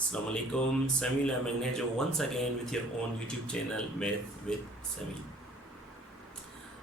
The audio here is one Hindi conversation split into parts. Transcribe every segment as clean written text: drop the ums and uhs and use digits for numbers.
Assalamu alaikum, Samil Mangnejo once again with your own YouTube channel Math with Samil।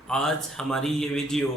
आज हमारी ये वीडियो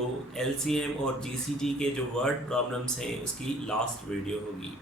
LCM और GCD के जो वर्ड प्रॉब्लम्स हैं उसकी लास्ट वीडियो होगी।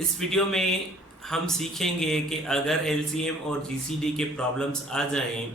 इस वीडियो में हम सीखेंगे कि अगर LCM और GCD के प्रॉब्लम्स आ जाएं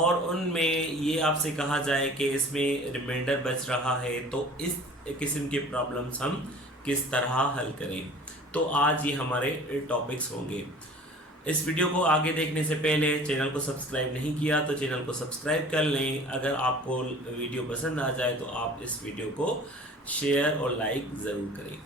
और उनमें ये आपसे कहा जाए कि इसमें रिमाइंडर बच रहा है तो इस किस्म के प्रॉब्लम्स हम किस तरह हल करें। तो आज ये हमारे टॉपिक्स होंगे। इस वीडियो को आगे देखने से पहले चैनल को सब्सक्राइब नहीं किया तो चैनल को सब्सक्राइब कर लें। अगर आपको वीडियो पसंद आ जाए तो आप इस वीडियो को शेयर और लाइक ज़रूर करें।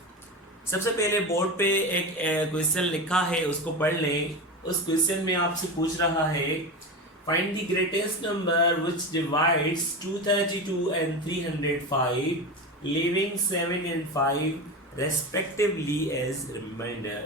सबसे पहले बोर्ड पे एक क्वेश्चन लिखा है, उसको पढ़ लें। उस क्वेश्चन में आपसे पूछ रहा है find the greatest number which divides 232 and 305 leaving 7 and 5 respectively as remainder।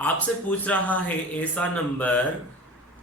आपसे पूछ रहा है ऐसा नंबर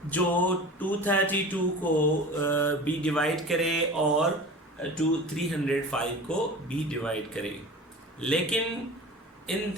जो 232 को भी डिवाइड करे और 305 को भी डिवाइड करे, लेकिन इन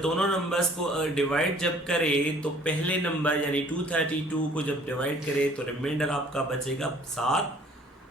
दोनों नंबर्स को डिवाइड जब करे तो पहले नंबर यानी 232 को जब डिवाइड करे तो रिमाइंडर आपका बचेगा 7।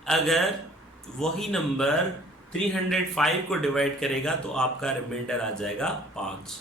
अगर वही नंबर 305 को डिवाइड करेगा तो आपका रिमाइंडर आ जाएगा 5।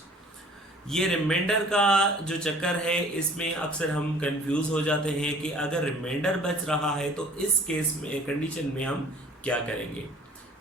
ये रिमाइंडर का जो चक्कर है इसमें अक्सर हम कंफ्यूज हो जाते हैं कि अगर रिमाइंडर बच रहा है तो इस केस में कंडीशन में हम क्या करेंगे।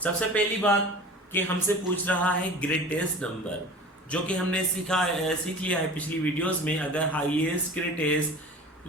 सबसे पहली बात कि हमसे पूछ रहा है ग्रेटेस्ट नंबर, जो कि हमने सीख लिया है पिछली वीडियोस में। अगर हाईएस्ट, ग्रेटेस्ट,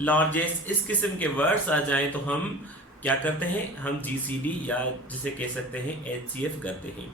लार्जेस्ट इस किस्म के वर्ड्स आ जाएं तो हम क्या करते हैं, हम GCD या जिसे कह सकते हैं HCF करते हैं।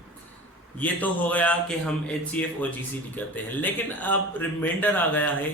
ये तो हो गया कि हम HCF और GCD करते हैं, लेकिन अब रिमाइंडर आ गया है।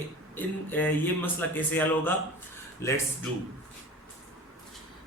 ये मसला कैसे हल होगा, लेट्स डू।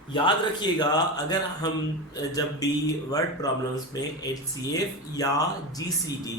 याद रखिएगा, अगर हम जब भी वर्ड प्रॉब्लम्स में HCF या GCD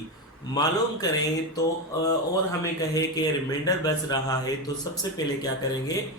मालूम करें तो और हमें कहे कि रिमाइंडर बच रहा है तो सबसे पहले क्या करेंगे,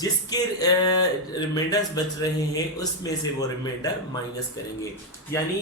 जिसके रिमाइंडर्स बच रहे हैं उसमें से वो रिमाइंडर माइनस करेंगे। यानी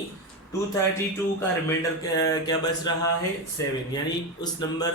232 का रिमाइंडर क्या बच रहा है 7, यानी उस नंबर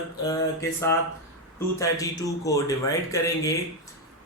के साथ 232 को डिवाइड करेंगे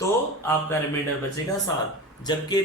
तो आपका रिमाइंडर बचेगा 7। जबकि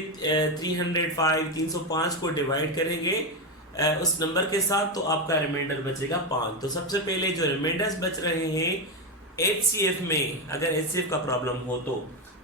305 को डिवाइड करेंगे उस नंबर के साथ तो आपका रिमाइंडर बचेगा 5। तो सबसे पहले जो रिमाइंडर्स बच रहे हैं HCF में, अगर HCF का प्रॉब्लम हो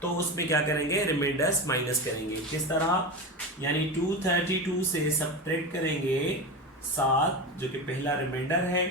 तो उसमें क्या करेंगे, रिमाइंडर्स माइनस करेंगे। किस तरह, यानी 232 से सब्ट्रैक्ट करेंगे 7 जो कि पहला रिमाइंडर है,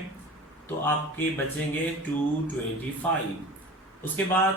तो आपके बचेंगे 225। उसके बाद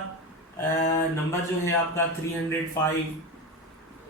नंबर जो है आपका 305,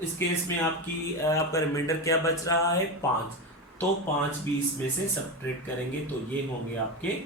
इस केस में आपका रिमाइंडर क्या बच रहा है 5, तो 5 भी इसमें से सब्ट्रैक्ट करेंगे तो ये होंगे आपके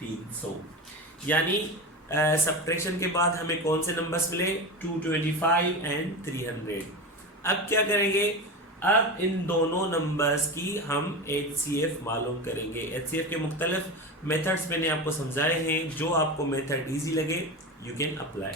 300। यानी सब्ट्रैक्शन के बाद हमें कौन से नंबर्स मिले, 225 एंड 300। अब क्या करेंगे, अब इन दोनों नंबर्स की हम HCF मालूम करेंगे। HCF के मुख्तलिफ मेथड्स मैंने आपको समझाए हैं, जो आपको मेथड इजी लगे यू कैन अप्लाई।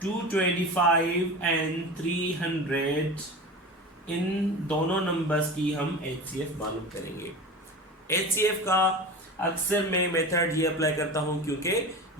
225 एंड 300 इन दोनों नंबर्स की हम HCF मालूम करेंगे। HCF का अक्सर मैं मेथड ये अप्लाई करता हूँ क्योंकि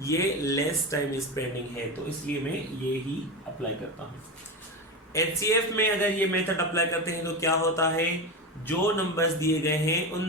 ये लेस टाइम स्पेंडिंग है, तो इसलिए मैं ये ही अप्लाई करता हूँ। HCF में अगर ये मेथड अप्लाई करते हैं तो क्या होता है, जो नंबर्स दिए गए हैं उन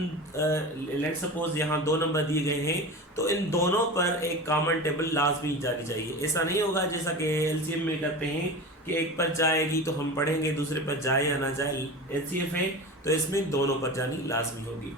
लेट्स सपोज यहाँ 2 नंबर दिए गए हैं तो इन दोनों पर एक कॉमन टेबल लाजमी जानी चाहिए। ऐसा नहीं होगा जैसा कि LCM में करते हैं कि एक पर जाएगी तो हम पढ़ेंगे, दूसरे पर जाए या ना जाए। HCF है तो इसमें दोनों पर जानी लाजमी होगी।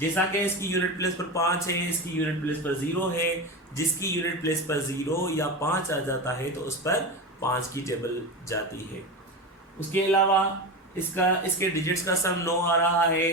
जैसा कि इसकी यूनिट प्लेस पर 5 है, इसकी यूनिट प्लेस पर 0 है। जिसकी यूनिट प्लेस पर 0 या 5 आ जाता है तो उस पर 5 की टेबल जाती है। उसके अलावा इसके डिजिट्स का सम 9 आ रहा है,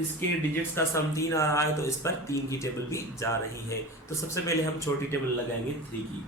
इसके डिजिट्स का सम 3 आ रहा है तो इस पर 3 की टेबल भी जा रही है। तो सबसे पहले हम छोटी टेबल लगाएंगे 3 की।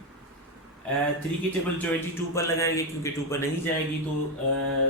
3 की टेबल 22 पर लगाएंगे क्योंकि 2 पर नहीं जाएगी, तो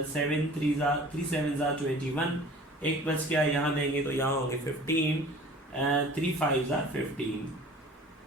3 7 21, एक बच गया, यहाँ देंगे तो यहाँ होंगे 15, 3 5 15,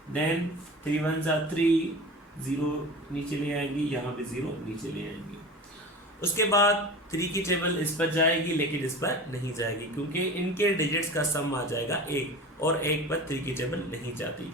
देन 3 1 3, 0 नीचे ले आएंगे, यहाँ पे 0 नीचे ले आएंगे। उसके बाद 3 की टेबल इस पर जाएगी लेकिन इस पर नहीं जाएगी क्योंकि इनके डिजिट्स का सम आ जाएगा 1 और 1 पर 3 की टेबल नहीं जाती।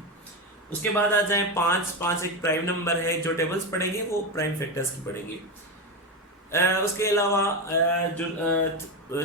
उसके बाद आ जाए 5। 5 एक प्राइम नंबर है, जो टेबल्स पढ़ेंगे वो प्राइम फैक्टर्स की पढ़ेंगे। उसके अलावा जो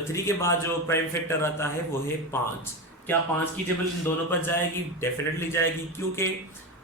3 के बाद जो प्राइम फैक्टर आता है वो है 5। क्या 5 की टेबल इन दोनों पर जाएगी? डेफिनेटली जाएगी, क्योंकि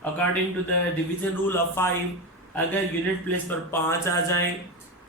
according to the division rule of 5 अगर यूनिट प्लेस पर 5 आ जाए,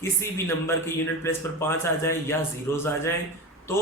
किसी भी नंबर के यूनिट प्लेस पर 5 आ जाए या जीरोस आ जाए तो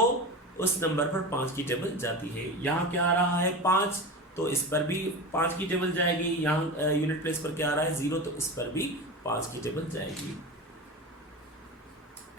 उस नंबर पर 5 की टेबल जाती है। यहाँ क्या आ रहा है 5, तो इस पर भी 5 की टेबल जाएगी। यहाँ यूनिट प्लेस पर क्या आ रहा है 0, तो इस पर भी 5 की टेबल जाएगी।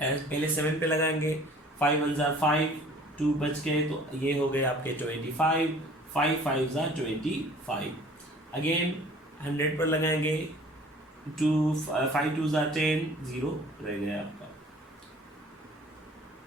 पहले 7 पे लगाएंगे, 5 1 जार 5, 2 बच गए तो ये हो गए आपके 25, 5 5 जार 25। अगेन 100 पर लगाएंगे, 5 2 जार 10, 0 रह गया आपका।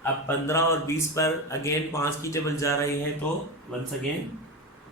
अब 15 और 20 पर अगेन 5 की टेबल जा रही है तो वंस अगेन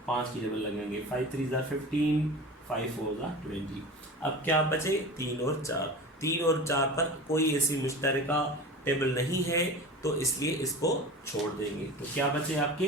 5 की टेबल लगाएंगे, 5 3 जार 15, 5 4 जार 20। अब क्या बचे 3 और 4। 3 और 4 पर कोई ऐसी मुश्तरका टेबल नहीं है तो इसलिए इसको छोड़ देंगे। तो क्या बचे आपके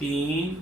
3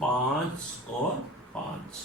5 और 5,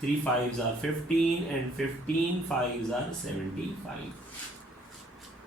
3 5 are 15 and 15 5 are 75।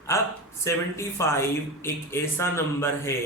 अब 75 एक ऐसा नंबर है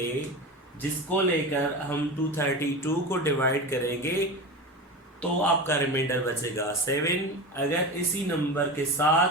जिसको लेकर हम 232 को डिवाइड करेंगे तो आपका रिमाइंडर बचेगा 7। अगर इसी नंबर के साथ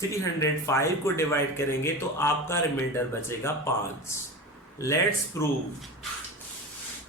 305 को डिवाइड करेंगे तो आपका रिमाइंडर बचेगा 5। Let's prove.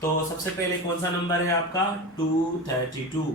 तो सबसे पहले कौन सा नंबर है आपका 232।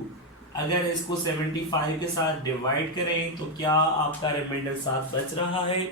अगर इसको 75 के साथ डिवाइड करें तो क्या आपका रिमाइंडर 7 बच रहा है?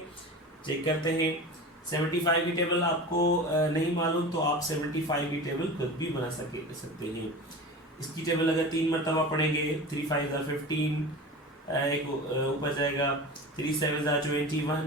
चेक करते हैं। 75 की टेबल आपको नहीं मालूम तो आप 75 की टेबल खुद भी बना सकते हैं। इसकी टेबल अगर 3 मरतबा पढ़ेंगे, 3 5 are 15, एक ऊपर जाएगा, 3 7 are 21,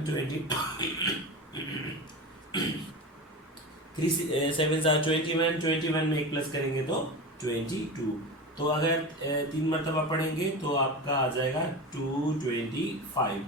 3 7 are 21, 21 में एक प्लस करेंगे तो 22। तो अगर 3 मरतबा पढ़ेंगे तो आपका आ जाएगा 225।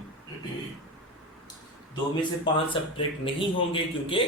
2 में से 5 सब्ट्रैक्ट नहीं होंगे क्योंकि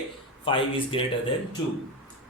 5 is greater than 2।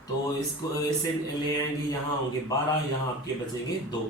तो इसको ऐसे ले आएंगे, यहाँ होंगे 12, यहाँ आपके बचेंगे 2।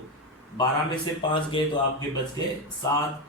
12 में से 5 गए तो आपके बच गए 7,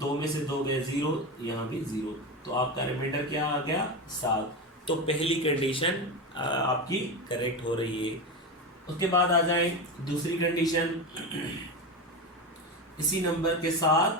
2 में से 2 गए 0, यहाँ भी 0, तो आपका रिमाइंडर क्या आ गया 7। तो पहली कंडीशन आपकी करेक्ट हो रही है। उसके बाद आ जाए दूसरी कंडीशन। इसी नंबर के साथ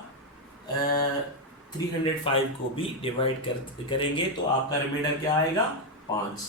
305 को भी डिवाइड करेंगे तो आपका रिमाइंडर क्या आएगा 5।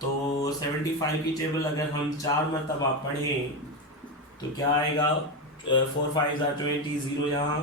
तो 75 की टेबल अगर हम 4 मरतबा पढ़ें तो क्या आएगा 4 5 are 20, 0 यहाँ,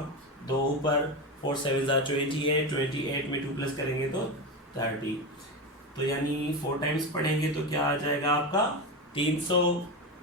2 ऊपर, 4 7 are 28, 28 में 2 प्लस करेंगे तो 30। तो यानी 4 टाइम्स पढ़ेंगे तो क्या आ जाएगा आपका 300।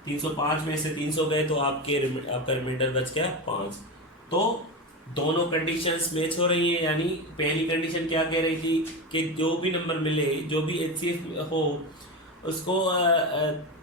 305 में से 300 गए तो आपका रिमाइंडर बच गया 5। तो दोनों कंडीशंस मैच हो रही है। यानी पहली कंडीशन क्या कह रही थी कि जो भी नंबर मिले, जो भी HCF हो, उसको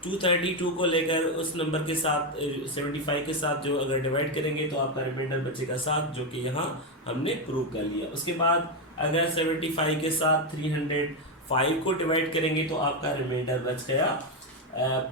232 को लेकर उस नंबर के साथ 75 के साथ जो अगर डिवाइड करेंगे तो आपका रिमाइंडर बचेगा 7, जो कि यहाँ हमने प्रूव कर लिया। उसके बाद अगर 75 के साथ 305 को डिवाइड करेंगे तो आपका रिमाइंडर बच गया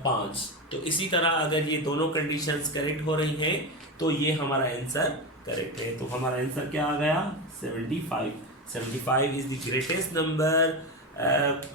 5। तो इसी तरह अगर ये दोनों कंडीशंस करेक्ट हो रही हैं तो ये हमारा आंसर करेक्ट है। तो हमारा आंसर क्या आ गया 75। 75 is the greatest number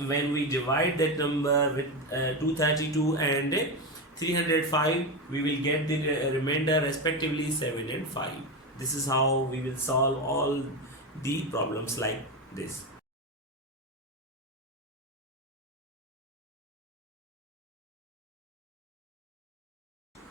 when we divide that number with 232 and 305, we will get the remainder respectively 7 and 5. This is how we will solve all the problems like this.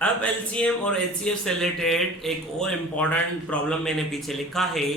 अब LCM और HCF से रिलेटेड एक और इम्पोर्टेंट प्रॉब्लम मैंने पीछे लिखा है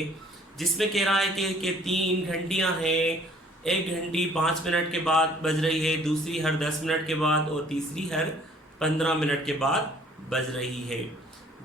जिसमें कह रहा है कि 3 घंटियां हैं, एक घंटी 5 मिनट के बाद बज रही है, दूसरी हर 10 मिनट के बाद और तीसरी हर 15 मिनट के बाद बज रही है।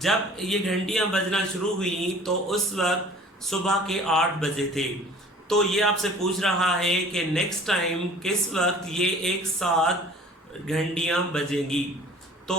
जब ये घंटियां बजना शुरू हुई तो उस वक्त सुबह के 8 बजे थे। तो ये आपसे पूछ रहा है कि नेक्स्ट टाइम किस वक्त ये एक साथ घंटियां बजेंगी। तो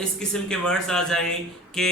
इस किस्म के वर्ड्स आ जाएं कि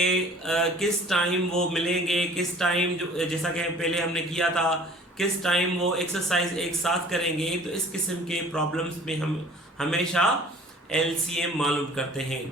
किस टाइम वो मिलेंगे, किस टाइम, जो जैसा कि पहले हमने किया था किस टाइम वो एक्सरसाइज एक साथ करेंगे, तो इस किस्म के प्रॉब्लम्स में हम हमेशा एलसीएम मालूम करते हैं।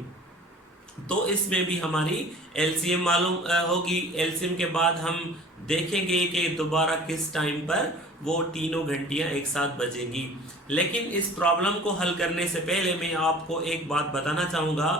तो इसमें भी हमारी एलसीएम मालूम होगी। एलसीएम के बाद हम देखेंगे कि दोबारा किस टाइम पर वो तीनों घंटियां एक साथ बजेंगी। लेकिन इस प्रॉब्लम को हल करने से पहले मैं आपको एक बात बताना चाहूँगा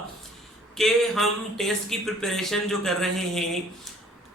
कि हम टेस्ट की प्रिपरेशन जो कर रहे हैं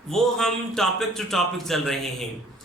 वो हम टॉपिक टू टॉपिक चल रहे हैं।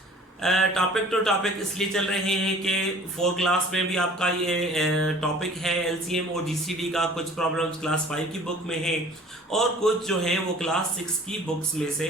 टॉपिक टू टॉपिक इसलिए चल रहे हैं कि 4 क्लास में भी आपका ये टॉपिक है एलसीएम और जीसीडी का। कुछ प्रॉब्लम्स क्लास 5 की बुक में है और कुछ जो है वो क्लास 6 की बुक्स में से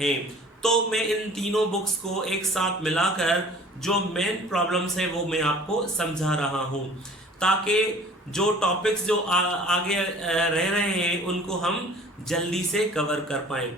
हैं। तो मैं इन तीनों बुक्स को एक साथ मिलाकर जो मेन प्रॉब्लम्स है वो मैं आपको समझा रहा हूँ, ताकि जो टॉपिक्स जो आगे रह रहे हैं उनको हम जल्दी से कवर कर पाएँ।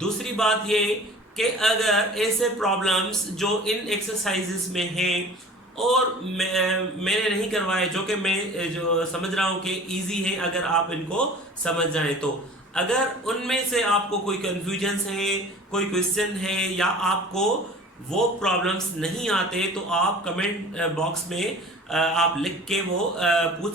दूसरी बात ये कि अगर ऐसे प्रॉब्लम्स जो इन एक्सरसाइजेस में हैं और मैंने नहीं करवाए, जो कि मैं जो समझ रहा हूँ कि इजी है अगर आप इनको समझ जाएं, तो अगर उनमें से आपको कोई कन्फ्यूजन्स है, कोई क्वेश्चन है या आपको वो प्रॉब्लम्स नहीं आते, तो आप कमेंट बॉक्स में आप लिख के वो पूछ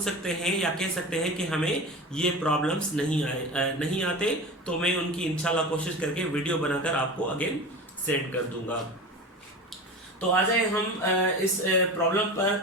सकते हैं या कह सकते हैं कि हमें ये प्रॉब्लम्स नहीं आते, तो मैं उनकी इंशाल्लाह कोशिश करके वीडियो बनाकर आपको अगेन सेंड कर दूंगा। तो आ जाए हम इस प्रॉब्लम पर।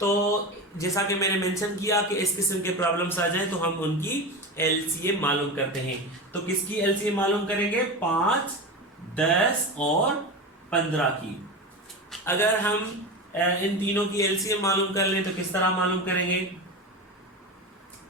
तो जैसा कि मैंने मेंशन किया कि इस किस्म के प्रॉब्लम्स आ जाए तो हम उनकी एलसीएम मालूम करते हैं। तो किसकी एलसीएम मालूम करेंगे? 5, 10 और 15 की। अगर हम इन तीनों की एलसीएम मालूम कर लें तो किस तरह मालूम करेंगे?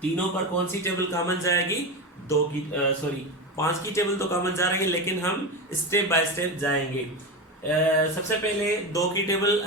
तीनों पर कौन सी टेबल कॉमन जाएगी? 5 की टेबल तो कॉमन जा रही है, लेकिन हम स्टेप बाय स्टेप जाएंगे। सबसे पहले 2 की टेबल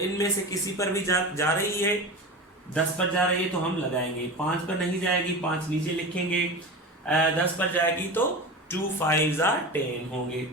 इनमें से किसी पर भी जा रही है। 10 पर जा रही है तो हम लगाएंगे। 5 पर नहीं जाएगी, 5 नीचे लिखेंगे। 10 पर जाएगी तो 2 5 10 होंगे।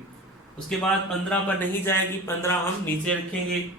उसके बाद 15 पर नहीं जाएगी, 15 हम नीचे रखेंगे।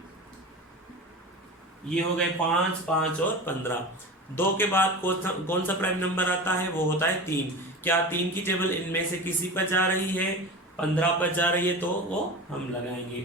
ये हो गए 5, 5 और 15। 2 के बाद कौन सा प्राइम नंबर आता है? वो होता है 3। क्या 3 की टेबल इनमें से किसी पर जा रही है? 15 पर जा रही है तो वो हम लगाएंगे।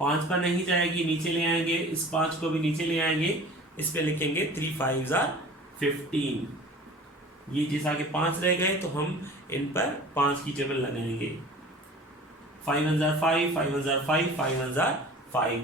5 पर नहीं जाएगी, नीचे ले आएंगे। इस 5 को भी नीचे ले आएंगे, इस पे लिखेंगे 3 5 15। ये जैसा कि 5 रह गए तो हम इन पर 5 की टेबल लगाएंगे। 5 1 5, 5 1 5, 5 1 5।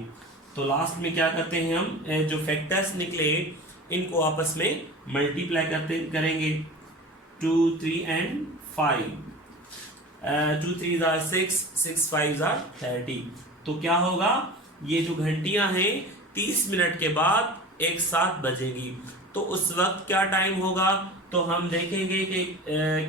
तो लास्ट में क्या करते हैं हम? जो फैक्टर्स निकले इनको आपस में मल्टीप्लाई करेंगे। 2 3 एंड 5। 2 3 6, 6 5 30। तो क्या होगा? ये जो घंटियां हैं 30 मिनट के बाद एक साथ बजेगी। तो उस वक्त क्या टाइम होगा? तो हम देखेंगे कि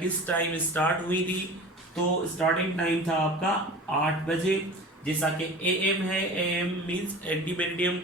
किस टाइम स्टार्ट हुई थी। तो स्टार्टिंग टाइम था आपका 8 बजे, जैसा कि AM है। AM means ante meridiem.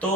तो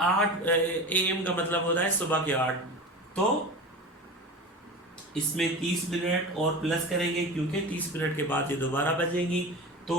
8 AM का मतलब होता है सुबह के 8। तो इसमें 30 मिनट और प्लस करेंगे, क्योंकि 30 मिनट के बाद ये दोबारा बजेंगी। तो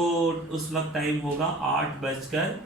उस वक्त टाइम होगा 8:30।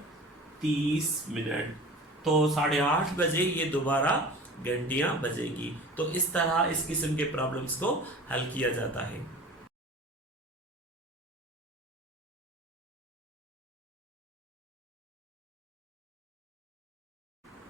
तो 8:30 बजे ये दोबारा घंटियां बजेगी। तो इस तरह इस किस्म के प्रॉब्लम्स को हल किया जाता है।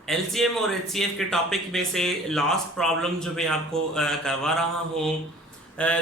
एलसीएम और एचसीएफ के टॉपिक में से लास्ट प्रॉब्लम जो मैं आपको करवा रहा हूँ,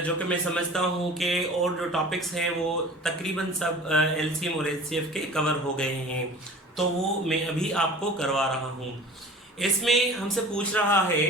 जो कि मैं समझता हूँ कि और जो टॉपिक्स हैं वो तकरीबन सब एलसीएम और एचसीएफ के कवर हो गए हैं, तो वो मैं अभी आपको करवा रहा हूँ। इसमें हमसे पूछ रहा है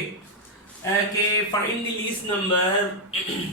कि find the least number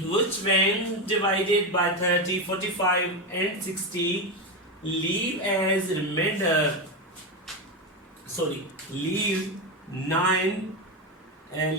which when divided by 30, 45 and 60 leave as remainder,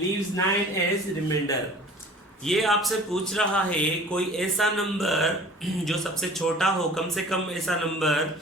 leaves 9 as remainder। ये आपसे पूछ रहा है कोई ऐसा नंबर जो सबसे छोटा हो, कम से कम ऐसा नंबर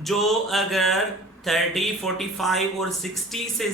जो अगर 30, 45 और 60 से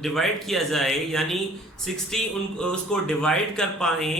डिवाइड किया जाए, यानी 60 उसको डिवाइड कर पाए,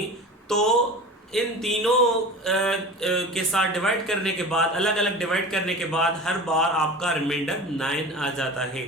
तो इन तीनों के साथ डिवाइड करने के बाद, अलग अलग डिवाइड करने के बाद हर बार आपका रिमाइंडर 9 आ जाता है।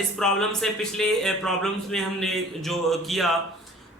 इस प्रॉब्लम से पिछले प्रॉब्लम्स में हमने जो किया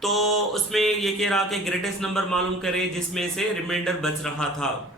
तो उसमें ये कह रहा कि ग्रेटेस्ट नंबर मालूम करें जिसमें से रिमाइंडर बच रहा था।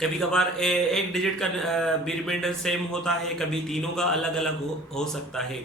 कभी कभार एक डिजिट का भी रिमाइंडर सेम होता है, कभी तीनों का अलग अलग हो सकता है।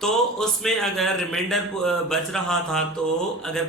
तो उसमें अगर रिमाइंडर बच रहा था, तो अगर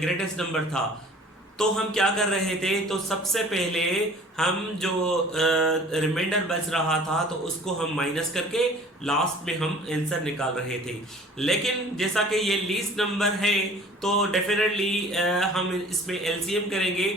ग्रेटेस्ट नंबर था, तो हम क्या कर रहे थे, तो सबसे पहले हम जो रिमाइंडर बच रहा था तो उसको हम माइनस करके लास्ट में हम आंसर निकाल रहे थे। लेकिन जैसा कि ये लीस्ट नंबर है तो डेफिनेटली हम इसमें एलसीएम करेंगे।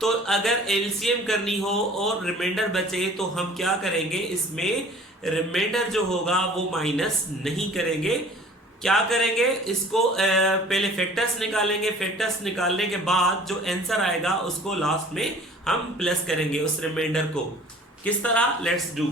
तो अगर एलसीएम करनी हो और रिमाइंडर बचे तो हम क्या करेंगे, इसमें रिमाइंडर जो होगा वो माइनस नहीं करेंगे। क्या करेंगे, इसको पहले फैक्टर्स निकालेंगे, फैक्टर्स निकालने के बाद जो आंसर आएगा उसको लास्ट में हम प्लस करेंगे उस रिमाइंडर को। किस तरह, लेट्स डू।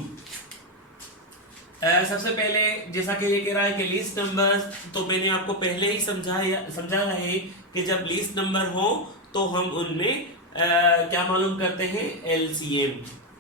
सबसे पहले जैसा कि ये कह रहा है कि लीस्ट नंबर्स, तो मैंने आपको पहले ही समझाया है कि जब लीस्ट नंबर हो तो हम उनमें क्या मालूम करते हैं, एलसीएम।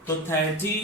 तो 30,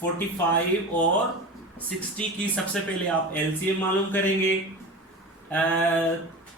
45 और 60 की सबसे पहले आप एलसीएम मालूम करेंगे।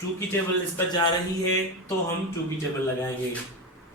2 की टेबल इस पर जा रही है तो हम 2 की टेबल लगाएंगे।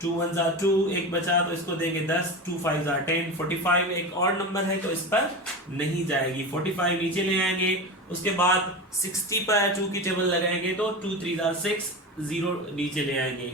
2 1 2, एक बचा तो इसको देंगे 10, 2 5 10। 45 एक और नंबर है तो इस पर नहीं जाएगी, 45 नीचे ले आएंगे। उसके बाद 60 पर 2 की टेबल लगाएंगे तो 2 3 6, 0 नीचे ले आएंगे।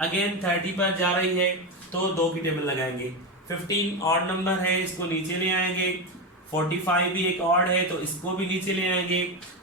अगेन 30 पर जा रही है तो 2 की टेबल लगाएंगे। 15 ऑड नंबर है, इसको नीचे ले आएंगे। 45 भी एक ऑड है तो इसको भी नीचे ले आएंगे।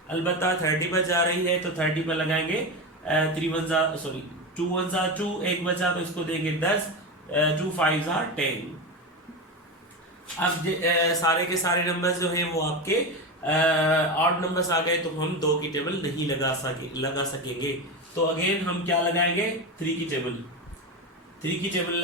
अलबत्ता 30 पर जा रही है तो 30 पर लगाएंगे 2 1 2, एक बचा तो इसको देंगे 10, 2 5 10। अब सारे के सारे नंबर्स जो हैं वो आपके ऑड नंबर्स आ गए तो हम 2 की टेबल नहीं लगा सकेंगे। तो अगेन हम क्या लगाएंगे, 3 की टेबल। 3 की टेबल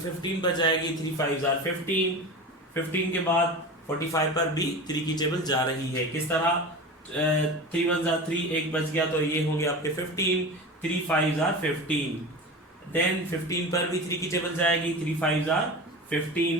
15 पर जाएगी, 3 5 15। 15 के बाद 45 पर भी 3 की टेबल जा रही है। किस तरह, 3 1 3, एक बच गया तो ये होंगे आपके 15, 3 5 15। देन 15 पर भी 3 की टेबल जाएगी, 3 5 15।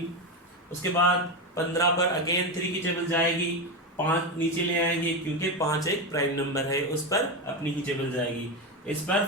उसके बाद 15 पर अगेन 3 की टेबल जाएगी, 5 नीचे ले आएंगे क्योंकि 5 एक प्राइम नंबर है, उस पर अपनी ही टेबल जाएगी। इस पर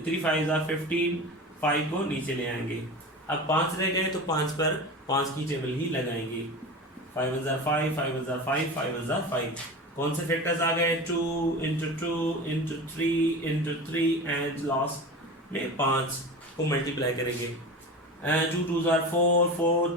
3 5 15, 5 को नीचे ले आएंगे। अब 5 रह गए तो 5 पर 5 की टेबल ही लगाएंगे। 5 1 5, 5 1 5, 5 1 5। कौन से फैक्टर्स आ गए, 2 into 2 into 3 into 3 and last में 5 को मल्टीप्लाई करेंगे। 2 2 4, 4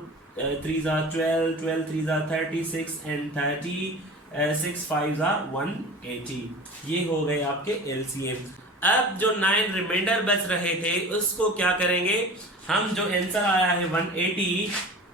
3 12, 12 3 36 एंड 36 5 180। ये हो गए आपके एलसीएम। अब जो 9 रिमाइंडर बच रहे थे उसको क्या करेंगे, हम जो आंसर आया है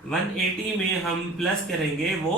180 में हम प्लस करेंगे वो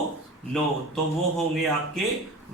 9, तो वो होंगे आपके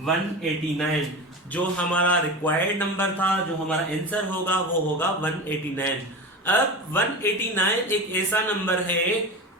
189। जो हमारा रिक्वायर्ड नंबर था, जो हमारा आंसर होगा वो होगा 189। अब 189 एक ऐसा नंबर है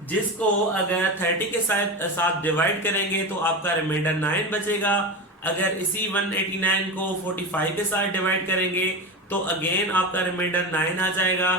जिसको अगर 30 के साथ डिवाइड करेंगे तो आपका रिमाइंडर 9 बचेगा। अगर इसी 189 को 45 के साथ डिवाइड करेंगे तो अगेन आपका रिमाइंडर 9 आ जाएगा।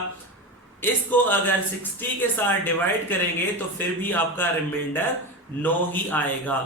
इसको अगर 60 के साथ डिवाइड करेंगे तो फिर भी आपका रिमाइंडर 9 ही आएगा।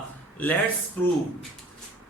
Let's prove.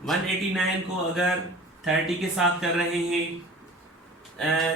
189 को अगर 30 के साथ कर रहे हैं,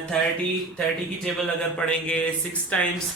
30 की टेबल अगर पढ़ेंगे 6 टाइम्स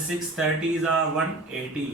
6 30 180।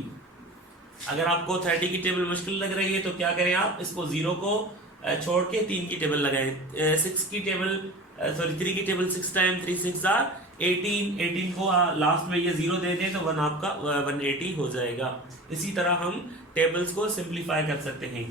अगर आपको 30 की टेबल मुश्किल लग रही है तो क्या करें, आप इसको 0 को छोड़ के 3 की टेबल लगाएं। 3 की टेबल 6 टाइम 3 6 18 को लास्ट में ये 0 दे दें तो 1 आपका 180 हो जाएगा। इसी तरह हम टेबल्स को सिंप्लीफाई कर सकते हैं।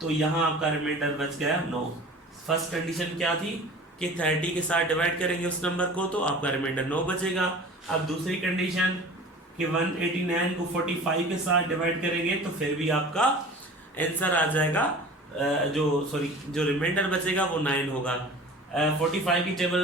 तो यहाँ आपका रिमाइंडर बच गया 9। फर्स्ट कंडीशन क्या थी कि 30 के साथ डिवाइड करेंगे उस नंबर को तो आपका रिमाइंडर 9 बचेगा। अब दूसरी कंडीशन कि 189 को 45 के साथ डिवाइड करेंगे तो फिर भी आपका आंसर आ जाएगा, जो रिमाइंडर बचेगा वो 9 होगा। 45 की टेबल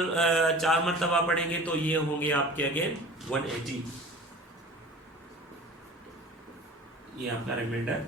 4 मरतबा पढ़ेंगे तो ये होंगे आपके अगेन 180। ये आपका रिमाइंडर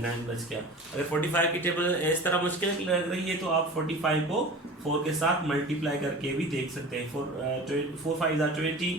9 बच गया। अगर 45 की टेबल इस तरह मुश्किल लग रही है तो आप 45 को 4 के साथ मल्टीप्लाई करके भी देख सकते हैं। 4 5 20,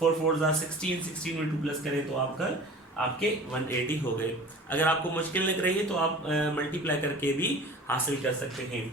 4 4 16, 16 में 2 प्लस करें तो आपके 180 हो गए। अगर आपको मुश्किल लग रही है तो आप मल्टीप्लाई करके भी हासिल कर सकते हैं।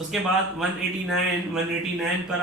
उसके बाद 189 पर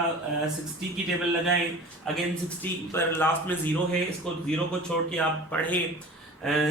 60 की टेबल लगाएं, अगेन 60 पर लास्ट में 0 है, इसको 0 को छोड़ के आप पढ़ें।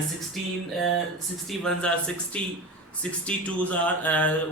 61s are 60, 62s are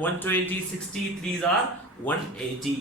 120, 63s are 180।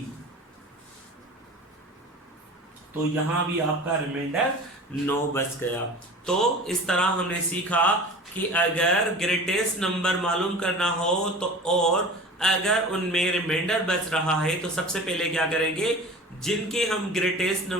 तो यहाँ भी आपका रिमाइंडर 9 बच गया। तो इस तरह हमने सीखा कि अगर ग्रेटेस्ट नंबर मालूम करना हो तो, और अगर उनमें रिमाइंडर बच रहा है तो सबसे पहले क्या करेंगे, जिनके हम ग्रेटेस्ट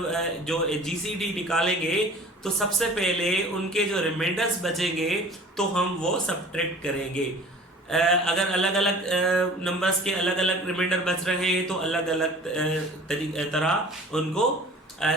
जो जीसीडी निकालेंगे तो सबसे पहले उनके जो रिमाइंडर्स बचेंगे तो हम वो सब्ट्रैक्ट करेंगे। अगर अलग अलग नंबर्स के अलग अलग रिमाइंडर बच रहे हैं तो अलग अलग तरह उनको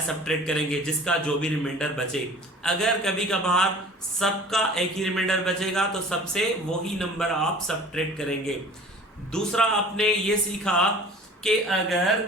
सब्ट्रैक्ट करेंगे, जिसका जो भी रिमाइंडर बचे। अगर कभी कभार सबका एक ही रिमाइंडर बचेगा तो सबसे वही नंबर आप सब्ट्रैक्ट करेंगे। दूसरा आपने ये सीखा कि अगर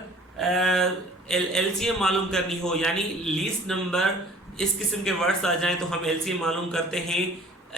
एलसीएम मालूम करनी हो, यानी लीस्ट नंबर इस किस्म के वर्ड्स आ जाएं तो हम एलसीएम मालूम करते हैं।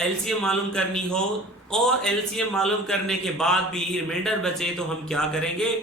एलसीएम मालूम करनी हो और एलसीएम मालूम करने के बाद भी रिमाइंडर बचे तो हम क्या करेंगे,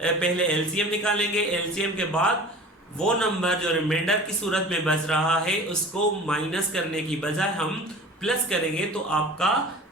पहले एलसीएम निकालेंगे, एलसीएम के बाद वो नंबर जो रिमाइंडर की सूरत में बच रहा है उसको माइनस करने की बजाय हम प्लस करेंगे तो आपका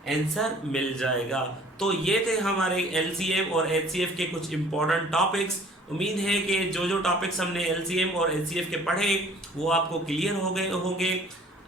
आंसर मिल जाएगा। तो ये थे हमारे एलसीएम और एचसीएफ के कुछ इंपॉर्टेंट टॉपिक्स। उम्मीद है कि जो टॉपिक्स हमने एलसीएम और एचसीएफ के पढ़े वो आपको क्लियर हो गए होंगे।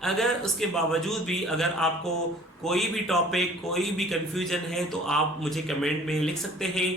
अगर उसके बावजूद भी अगर आपको कोई भी टॉपिक, कोई भी कंफ्यूजन है तो आप मुझे कमेंट में लिख सकते हैं।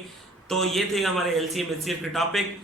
तो ये थे हमारे एलसीएम एचसीएफ के टॉपिक।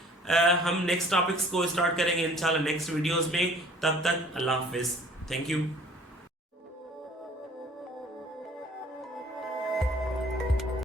हम नेक्स्ट टॉपिक्स को स्टार्ट करेंगे इंशाल्लाह नेक्स्ट वीडियोस में। तब तक अल्लाह हाफिज़, थैंक यू।